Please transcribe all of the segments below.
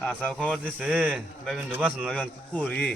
আশা খবর দিছে বেগুন ডুবাস না বেগুন কি করি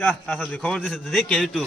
যা আশা দি খবর দিছে দেখে একটু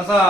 আশা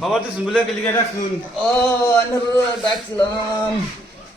খবর দিছ বলে কে লিখে রাখুন ও আনার ডাকছিলাম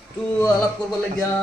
একটু আলাপ করবার লাগিয়া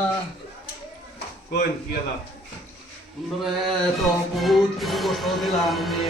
কোন কি আলা তোমরা তো বহুত কিছু কষ্ট দিলাম আমি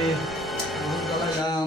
বহুত জ্বালাইলাম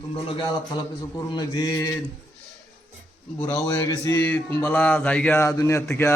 তোমরা লগে আলাপ ফালাপ কিছু করুন লাগছি বুড়াও হয়ে গেছি কুম্বালা জায়গা দুনিয়ার থেকে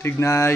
ঠিক নাই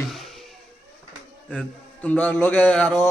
তোমরা লগে আরো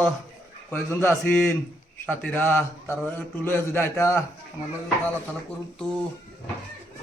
কয়েকজন যে আছেন সাথীরা তার একটু লয়ে যদি আইতা আমার লগে আলাপ ফালাপ করুন তো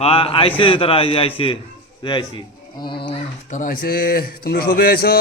হ্যাঁ আইছে তারা আইছে যে আইছি তারা আইছে তোমরা সবে আইছো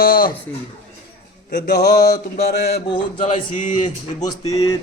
তো দেহ তোমরা বহুত জ্বালাইছি এই বস্তির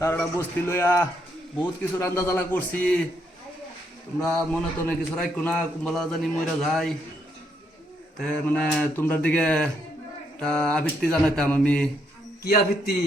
তারা বস্তি লইয়া বহুত কিছু রান্না জ্বালা করছি তোমরা মনে তো কিছু রাখো না কুম্বালা জানি মইরা যাই তে মানে তোমরা দিকে একটা আবৃত্তি জানাইতাম আমি কি আবৃত্তি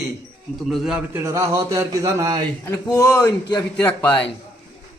তোমরা যদি আবৃত্তিটা রাহো তো আর কি জানাই মানে কোন কি আবৃত্তি রাখ পাই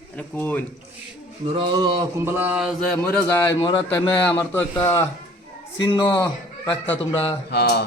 মানে কোন ধরো কুম্বালা যে মরে যায় মরার টাইমে আমার তো একটা চিহ্ন রাখতা তোমরা হ্যাঁ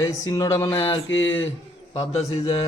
এই চিহ্নটা মানে আর কি ভাবতেছি যে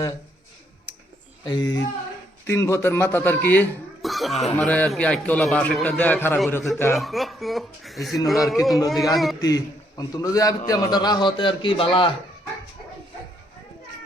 এই 3 বতের মাথাত আর কি আমার আর কি আইকলা বাস একটা দেয়া খারাপ করে দিতা এই চিহ্নটা আর কি তোমরা দিকে আবৃত্তি তোমরা যে আবৃত্তি আমারটা রাহতে আর কি বালা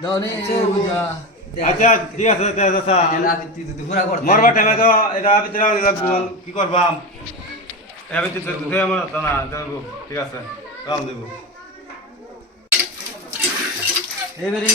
দাও নি বুঝা আচ্ছা ঠিক আছে চাচা আবৃত্তি যদি পুরা করতে মরবার টাইমে তো এটা আবিতে লাগবো কি করবাম আবিতে তো তুই আমার না দেবো ঠিক আছে কাম দেবো এবারে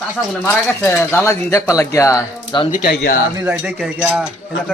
চাচা বলে মারা গেছে জানলা দিন দেখবা লাগিয়া জান দিকে গিয়া আমি যাই দেখে গিয়া এলাকা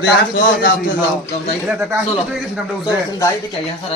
যাই দিকে গিয়া স্যার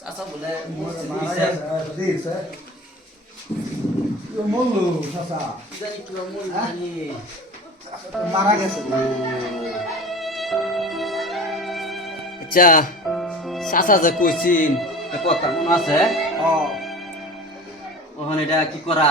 চাচা বলে মারা গেছে আচ্ছা চাচা যে কইছিন কথা মনে আছে ওখানে এটা কি করা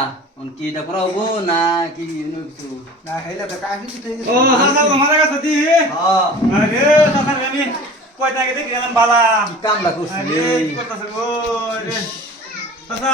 কি এটা করা হবো না কি কিছু না হেলা তো কাহি দিতে গেছে ও চাচা মারা গেছে দি আরে চাচা আমি কয়টা আগে দেখে গেলাম বালা কামটা করছি আরে কি করতেছ গো রে চাচা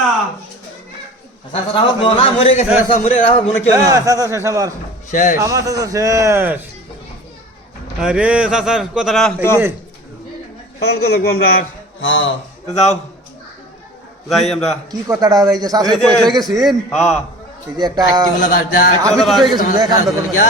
চাচা রাহবো না মরে গেছে চাচা মরে রাহবো না কেউ না চাচা শেষ আমার শেষ আমার চাচা শেষ আরে চাচার কথাটা তো সকাল করে লাগবো আমরা আর হ্যাঁ তো যাও যাই আমরা কি কথাটা এই যে শাসন এই যে- কইতে গেছিন হ্যাঁ এই যে একটা কি বলা বাজা আমি তো কই গেছিন দেখ আমরা করব গিয়া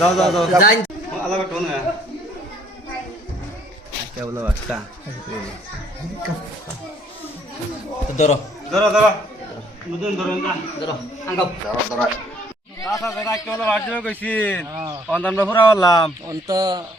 যাও যাও যাও যাই আলাদা টোন না কেবল বাস্তা ধরো ধরো ধরো বুঝুন ধরো না ধরো আঙ্গাও চাচা দাদা কেবল বাড়িতে কইছিন অন্তর পুরা বললাম অন্ত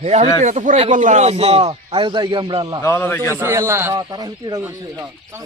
হে আমি তো এটা পুরাই আমি তো করলাম পুরাই করছি। আয়ো যাই গিয়া আমরা আল্লাহ যাও লাগি তো সে এলা তারা হিটিরা কইছে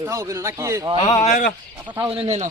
থাও কেন নাকি হ্যাঁ আয়ো থাও নেন নেন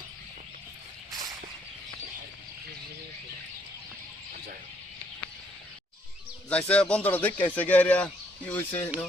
যাইছে বন্ধরা দেখে আইছে গেরিয়া কি হইছে ন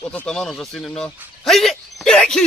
কত তো মানুষ আছে ন হাই রে এটা কি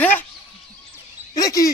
হ্যাঁ এটা কি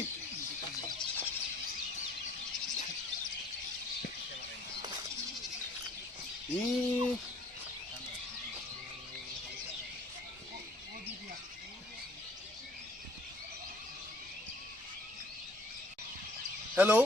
হ্যালো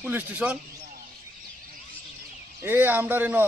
পুলিশ স্টেশন এ আমরা রে ন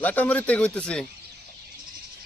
লাটামারিতে কইতেছি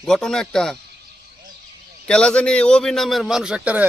ঘটনা একটা কেলা জানি ওবি নামের মানুষ একটা রে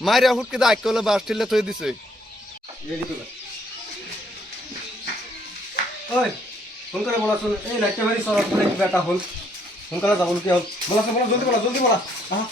মাইরা হুটকে দা আইকলে বাস ঠিলে থই দিছে ওই ফোন করে বলা শুন এই লাইটটা বাড়ি সরাস করে কি বেটা হল ফোন করে যাবো কি হল বলা বলা জলদি বলা হ্যাঁ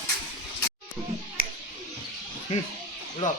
উড়া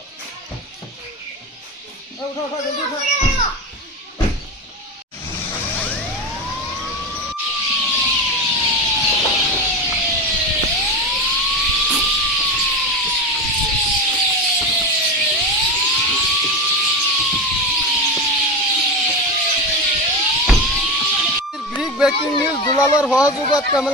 ব্রেকিং নিউজ দুলালর সহযোগত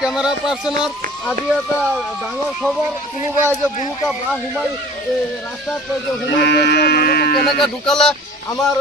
ক্যামেরা পার্সনৰ আজি এটা ডাঙৰ খবৰ কোনোবাই যে বুলুকা বা সোমাই ৰাস্তাত যে সোমাই গৈছে মানুহটো কেনেকৈ ঢুকালে আমাৰ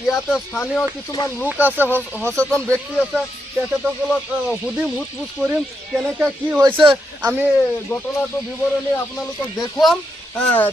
ইয়াতে স্থানীয় কিছুমান লোক আছে সচেতন ব্যক্তি আছে তেখেতসকলক সুধিম সোধ-পোছ কৰিম কেনেকৈ কি হৈছে আমি ঘটনাটো বিৱৰণী আপোনালোকক দেখুৱাম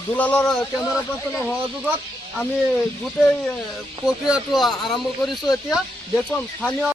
দুলালৰ কেমেৰা পাৰ্চনৰ সহযোগত আমি গোটেই প্ৰক্ৰিয়াটো আৰম্ভ কৰিছোঁ এতিয়া দেখুৱাম স্থানীয়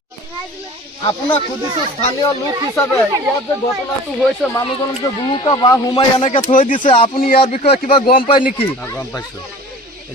আপোনাক সুধিছোঁ স্থানীয় লোক হিচাপে ইয়াত যে ঘটনাটো হৈছে মানুহজনক যে বুলুকা বা সোমাই এনেকৈ থৈ দিছে আপুনি ইয়াৰ বিষয়ে কিবা গম পায় নেকি গম পাইছোঁ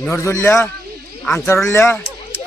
নজৰুলীয়া আনচাৰুলীয়া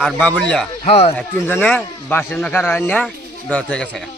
আৰু বাবুলীয়া হয় তিনিজনে বাছ এনেকা ৰাইনা দহ থেকে চাগে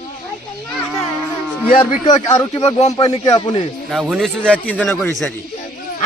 ইয়াৰ বিষয়ে আৰু কিবা গম পায় নেকি আপুনি শুনিছোঁ যে তিনিজনে কৰিছে আজি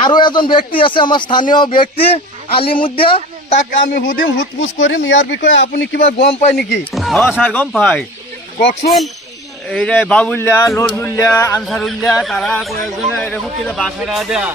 আৰু এজন ব্যক্তি আছে আমাৰ স্থানীয় ব্যক্তি আলিমুদ্দিয়া তাক আমি সুধিম সোধ-পোছ কৰিম ইয়াৰ বিষয়ে আপুনি কিবা গম পায় নেকি স্যার গম পাই কওকচোন এই যে বাবুল্লা নজরুল্লা আনসারুল্লা তারা কয়েকজনে এটা হুকিলে বাসাটা দেয়া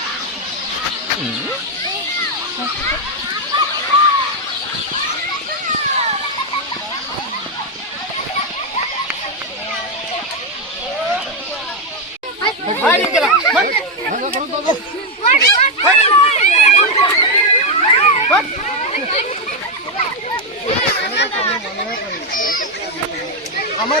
আমাৰ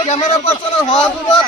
কেমেৰা পাৰ্চনৰ সহযোগত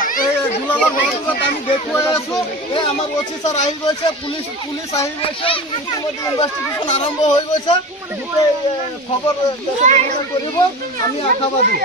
দুলালৰ সহযোগত আমি দেখুৱাই আছোঁ এই আমাৰ অফিচাৰ আহি গৈছে পুলিচ আহি গৈছে ইতিমধ্যে ইনভেষ্টিগেশ্যন আৰম্ভ হৈ গৈছে গোটেই খবৰ কৰিব আমি আশাবাদী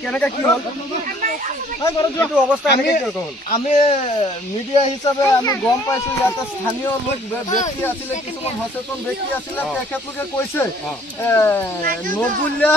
কেনেকৈ কি হ'ল এইটো অৱস্থা এনেকৈ কিয় হ'ল আমি মিডিয়া হিচাপে আমি গম পাইছোঁ ইয়াতে স্থানীয় লোক ব্যক্তি আছিলে কিছুমান সচেতন ব্যক্তি আছিলে তেখেতলোকে কৈছে নজৰুল্লা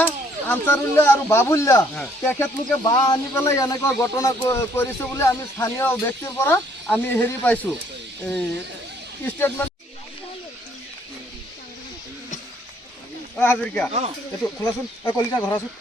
আনচাৰুল্লা আৰু বাবুল্লা তেখেতলোকে বাঁহ আনি পেলাই এনেকুৱা ঘটনা কৰিছে বুলি আমি স্থানীয় ব্যক্তিৰ পৰা আমি হেৰি পাইছোঁ এই ষ্টেটমেণ্ট হাজৰিকা এইটো খোলাচোন কলিতা ধৰাচোন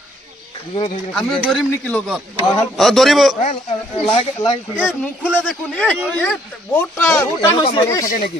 দুজনে ধৰি আমি ধৰিম নেকি লগত ধৰিব নুখোলে দেখোন বহুত থাকে নেকি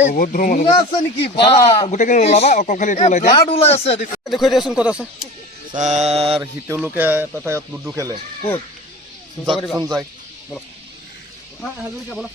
অভদ্ৰ মানুহ আছে নেকি গোটেইখিনি ওলাবা অকল খালি এইটো ওলাই ব্লাড ওলাই আছে দেখুৱাই দিয়াচোন ক'ত আছে ছাৰ তেওঁলোকে এটা ঠাইত লুডু খেলে ক'ত যাকচোন যায় হাজৰিকা ব'লা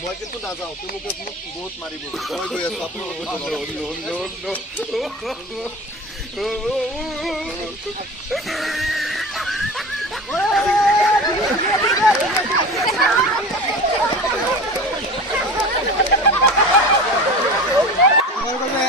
মই কিন্তু নাযাওঁ তেওঁলোকে মোক বহুত মাৰিব মই গৈ আছোঁ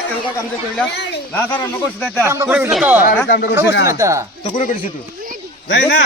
এনেকুৱা কাম যে কৰিলা না স্যার অন্য করছি এটা কামটো কৰিছে তো কোনে কৰিছে তো যাই না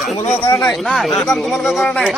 তোমালোকে কৰা নাই এইটো কাম তোমালোকে কৰা নাই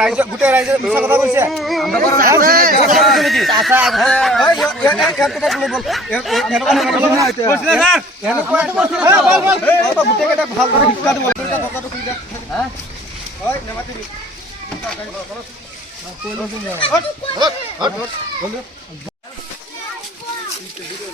ৰাইজ গোটেই ৰাইজে মিছা কথা কৈছে গোটেইকেইটা ভালদৰে শিক্ষা দিব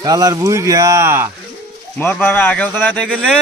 কালার বুই দিয়া মরবার আগেও চালাতে গেলে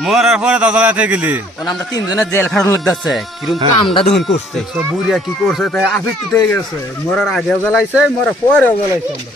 মরার পরে তো চালাতে গেলি আমরা তিনজনের জেল খাটানো লাগতেছে কিরকম কামটা দেখুন করছে বুড়িয়া কি করছে তাই আফিক তো গেছে মরার আগেও জ্বালাইছে মরার পরেও জ্বালাইছে আমরা